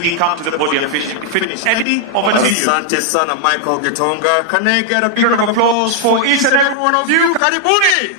we come to the podium finish. Eddie, over to you. Asante sana Michael Gitonga. Can I get a big Round of applause for each and every one of you. Karibuni!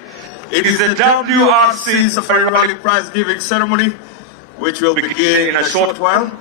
It is the WRC Safari Rally prize giving ceremony, which will begin in a short while.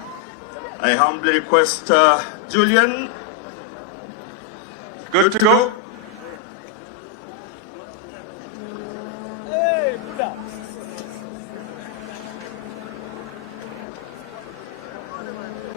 I humbly request Julian. Good to go.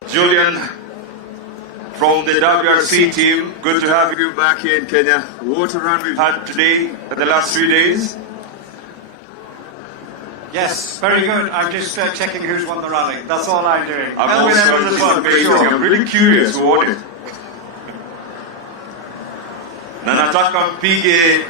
Julian from the WRC team, good to have you Back here in Kenya. What a run we've had. had today and the last 3 days. Yes, very good. I'm just checking who's won the rally. That's all I'm doing. I'm Well, we also know this one, for anticipating. sure. I'm really curious who won it. Na nataka mpige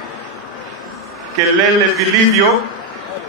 kelele vilivyo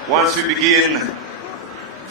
once we begin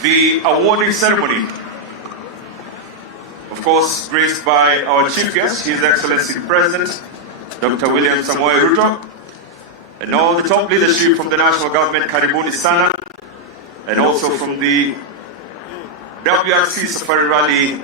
the awarding ceremony. Of course, graced by our chief guest, His Excellency the President, Dr. William Samoei Ruto, and all the top leadership from the national government, Karibuni Sana, and also from the WRC Safari Rally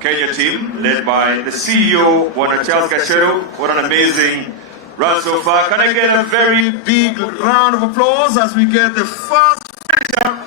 Kenya team, led by the CEO, Bwana Charles Gachero. What an amazing run so far. Can I get a very big Round of applause as we get the first finisher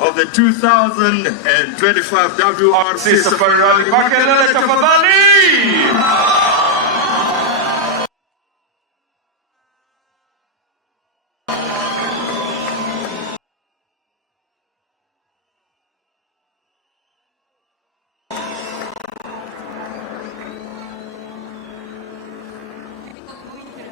of the 2025 WRC Safari Rally? Makelele tafadhali!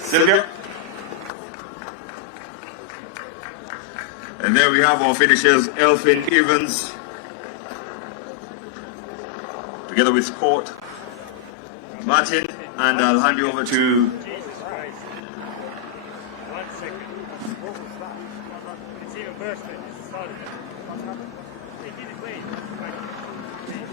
Sylvia? And there we have our finishers, Elfin Evans, together with Scott Martin, and I'll hand you over to One second. What was that? It's even bursting. It's started. They did it late.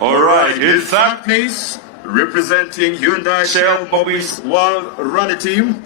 All right, in third place, representing Hyundai Shell Mobi's World Rally Team,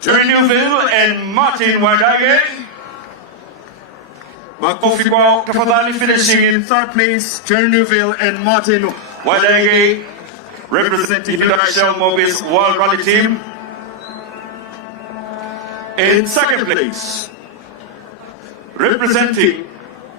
Jerry Newville and Martin Wadage. Makofi kwao tafadhali, finishing in third place, Jerry Newville and Martin Wadage, representing Hyundai Shell Mobi's World Rally Team. In second place, representing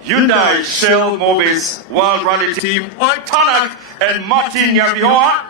Hyundai Shell Mobi's World Rally Team, Oitanak and Martin Yabioa.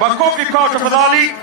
Makofi kwao tafadhali.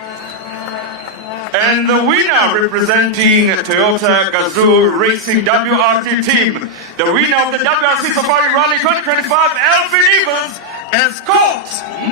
And the winner representing Toyota Gazoo Racing WRT team, the winner of the WRC Safari Rally 2025, Elfin Evans and Scott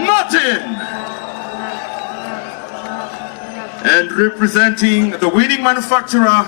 Martin. And representing the winning manufacturer,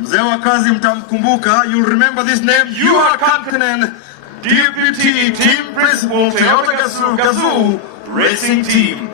Mzee wa kazi mtamkumbuka, you'll remember this name, Yuha Kankinen, Deputy Team Principal, Toyota Gazoo Racing Team.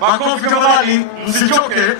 Makofi tafadhali, msichoke.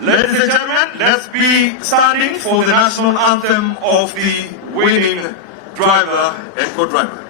Ladies and gentlemen, let's be standing for the national anthem of the winning driver and co-driver.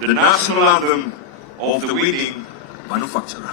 the national anthem of the winning manufacturer.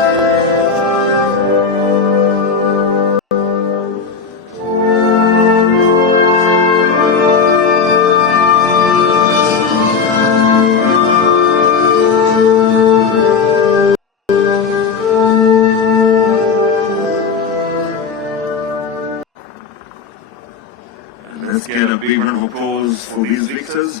Let's get a big round of applause for these victors.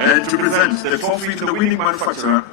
And to present the trophy to the winning manufacturer,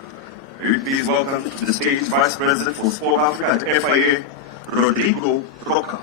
we please welcome to the stage Vice President for Sport Africa at FIA, Rodrigo Roca.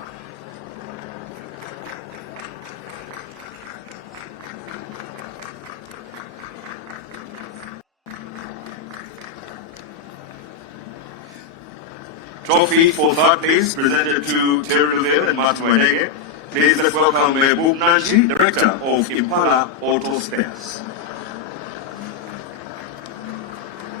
Trophy for third place presented to Terry Rivera and Martin Wadege. Please let's welcome Bob Nanchi, Director of Impala Auto Spares.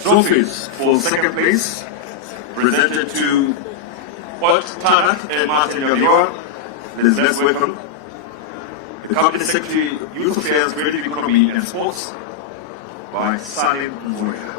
Trophies for second place presented to Walt Tanak and Martin Yaliwa. Please let's welcome the Cabinet Secretary, Youth Affairs, Creative Economy and Sports by Salim Mvoya.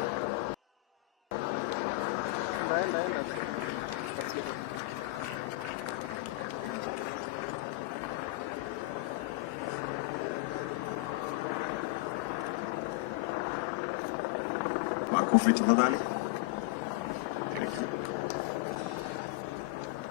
Makofi tafadhali.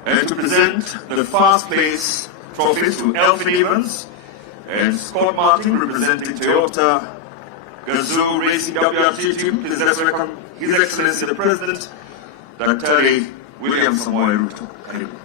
And to present the first place trophies to Elvin Evans and Scott Martin representing Toyota Gazoo Racing WRT team. Please let's welcome His Excellency the President, Dr. William Samoei Ruto. Karibu.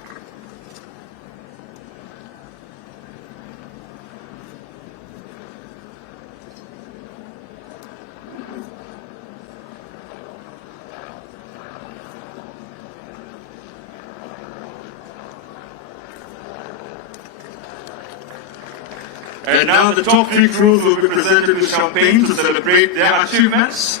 And now the top three crews will be presented with champagne to celebrate their achievements.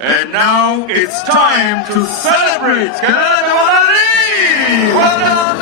And now it's time to celebrate. Well done.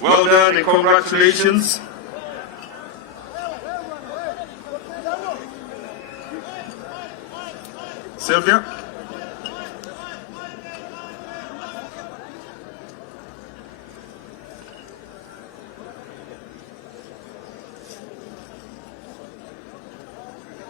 Well done and congratulations. Sylvia.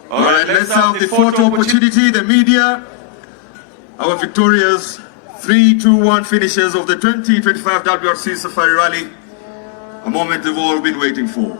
All right, let's have the photo opportunity, the media, our victorious 3-2-1 finishers of the 2025 WRC Safari Rally. A moment they've all been waiting for.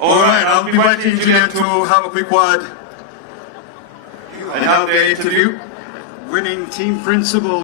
All right, I'll be inviting Julian to have a quick word and have the interview. Winning team principal.